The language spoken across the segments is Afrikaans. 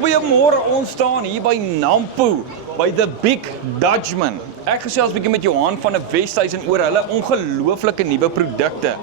Goeiemôre, ons staan hier by Nampo, by The Big Dutchman. Ek gesels bietjie met Johan van die Westhuizen oor hulle ongelooflike nuwe produkte.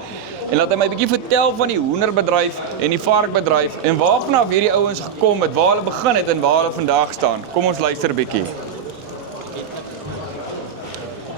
En laat hy my bietjie vertel van die hoenderbedryf en die varkbedryf en waarvanaf hierdie ouens gekom het, waar hulle begin het en waar hulle vandag staan. Kom ons luister bietjie.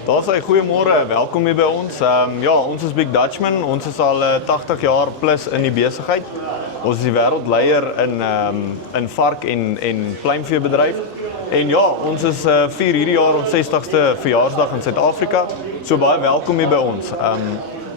Daar sê goeiemôre, welkom hier by ons. Ja, ons is Big Dutchman. Ons is al 80 jaar plus in die besigheid. Ons is die wêreldleier in vark en pluimveebedryf. En ja, ons is vier hierdie jaar ons 60ste verjaarsdag in Suid-Afrika. So baie welkom hier by ons.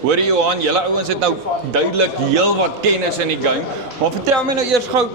Hoor jy Johan, julle ouens het nou duidelik heel wat kennis in die game. Maar vertel my nou eers gou,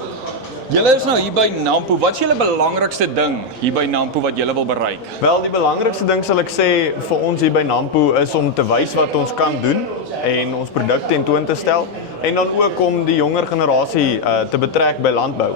julle is nou hier by Nampo. Wat is julle belangrikste ding hier by Nampo wat julle wil bereik? Wel, die belangrikste ding sal ek sê vir ons hier by Nampo is om te wys wat ons kan doen en ons produkte tentoon te stel. En dan ook om die jonger generasie te betrek by landbou.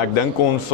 Ek dink ons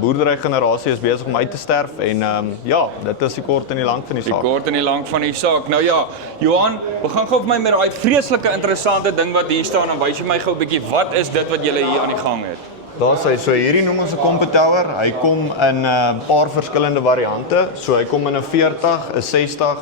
boerdery generasie is besig om uit te sterf en ja, dit is die kort en die lank van die saak. Die kort en die lank van die saak. Nou ja, Johan, begin gou vir my met daai vreeslike interessante ding wat hier staan en wys jy my gou 'n bietjie wat is dit wat julle hier aan die gang het? Daar sê so hierdie noem ons 'n Competower. Hy kom in 'n paar verskillende variante. So hy kom in 'n 40, 'n 60,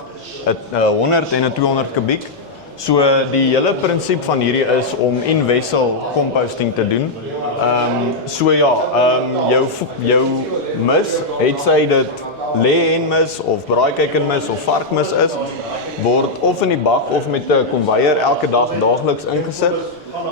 'n 100 en 'n 200 kubiek. So die hele prinsip van hierdie is om in-wessel composting te doen. So ja, jou mis, het sy dit lê-en mis of braaikuiken mis of varkmis is, word of in die bak of met 'n konveier elke dag daagliks ingesit.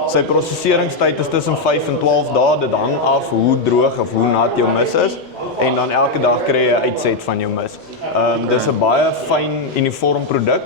Sy prosesseringstyd is tussen 5 en 12 dae. Dit hang af hoe droog of hoe nat jou mis is en dan elke dag kry jy 'n uitset van jou mis. Dis 'n baie fyn uniform produk.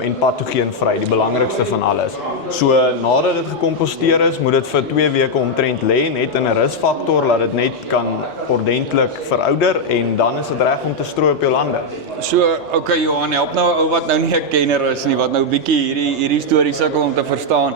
En patogeenvry, die belangrikste van alles. So nadat dit gekomposteer is, moet dit vir 2 weke omtrent lê, net in 'n rusfaktor, laat dit net kan ordentlik verouder en dan is dit reg om te strooi op jou lande. So, okay Johan, help nou 'n ou wat nou nie 'n kenner is nie, wat nou bietjie hierdie storie sukkel om te verstaan.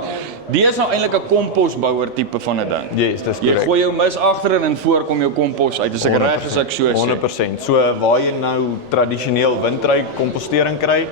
Die is nou eintlik 'n komposbouer tipe van 'n ding. Yes, dis Jy korrek. gooi jou mis agterin en voor kom jou kompos uit. As ek reg as ek so sê. 100%. So waar jy nou tradisioneel windry kompostering kry,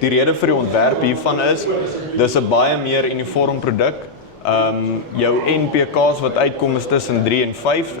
die rede vir die ontwerp hiervan is, dis 'n baie meer uniform produk. Jou NPK's wat uitkom is tussen 3 en 5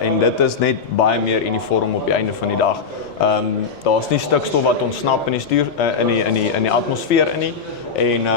en dit is net baie meer uniform op die einde van die dag. Daar's nie stikstof wat ontsnap in die atmosfeer in nie en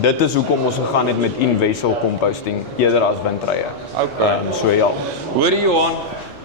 dit is hoekom ons gegaan het met in-wessel composting eerder as windrye. Okay. So ja. Hoor jy Johan,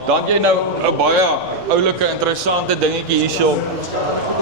dan het jy nou 'n baie oulike interessante dingetjie hierso.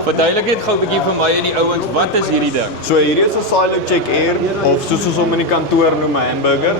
Verduidelik net gou 'n bietjie vir my en die ouens, wat is hierdie ding? So hierdie is 'n silo check air of soos ons hom in die kantoor noem 'n hamburger.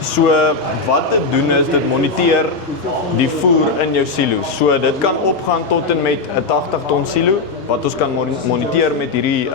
So wat dit doen is dit moniteer die voer in jou silo. So dit kan opgaan tot en met 'n 80 ton silo wat ons kan moniteer met hierdie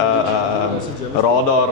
radar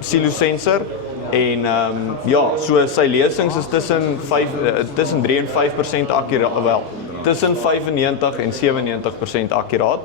silo sensor. En ja, so sy lesings is tussen 3 en 5% akkuraat, wel, tussen 95 en 97% akkuraat.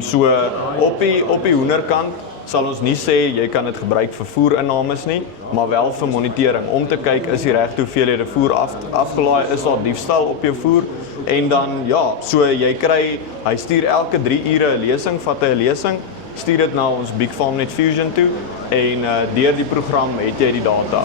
So op die hoenderkant sal ons nie sê jy kan dit gebruik vir voerinnames nie, maar wel vir monitering om te kyk is die regte hoeveelhede voer afgelaai, is daar diefstal op jou voer en dan ja, so hy stuur elke 3 ure 'n lesing, vat hy 'n lesing, stuur dit na ons Big FarmNet Fusion toe en deur die program het jy die data.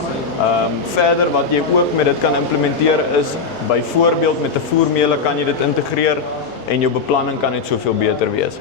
Verder wat jy ook met dit kan implementeer is byvoorbeeld met 'n voermeule kan jy dit integreer en jou beplanning kan net soveel beter wees.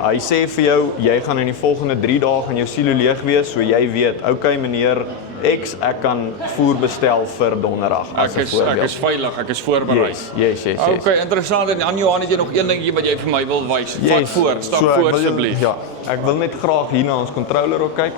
Hy sê vir jou, jy gaan in die volgende 3 dae gaan jou silo leeg wees, so jy weet, okay meneer X, ek kan voer bestel vir donderdag as 'n voorbeeld. Ek is veilig, ek is voorberei. Yes. Okay, interessant. En aan Johan het jy nog een dingetjie wat jy vir my wil wys. Vat voor, stap voor asseblief. Ja, ek wil net graag hier na ons controller ook kyk.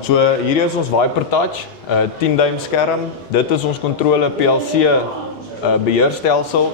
So hierdie is ons Viper Touch, 10 duim skerm. Dit is ons kontrole PLC beheerstelsel.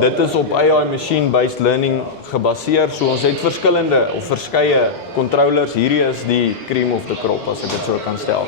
Dit is op AI machine-based learning gebaseer. So ons het verskeie controllers. Hierdie is die cream of the crop as ek dit so kan stel.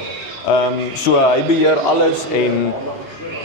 So hy beheer alles en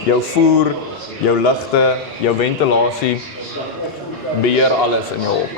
jou voer, jou ligte, jou ventilasie, beheer alles in jou hok.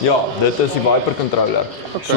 Ja, dit is die Viper controller. Okay. So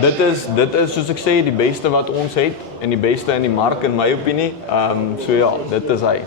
dit is soos ek sê die beste wat ons het en die beste in die mark in my opinie. So ja, dit is hy.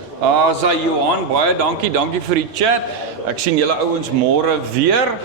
Sy Johan, baie dankie vir die chat. Ek sien julle ouens môre weer.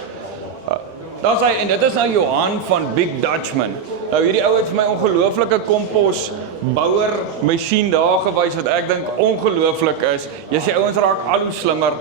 Dan sê en dit is nou Johan van Big Dutchman. Nou hierdie ou het vir my ongelooflike komposbouer masjien daar gewys wat ek dink ongelooflik is. Jy sê ouens raak al hoe slimmer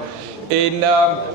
en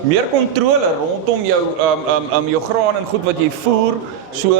meer kontrole rondom jou jou graan en goed wat jy voer. So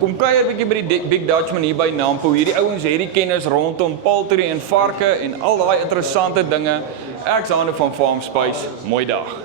kom kuier bietjie by die Big Dutchman hier by Nampo. Hierdie ouens het die kennis rondom poultry en varke en al daai interessante dinge. Ek's Hande van Farm Spice. Mooi dag.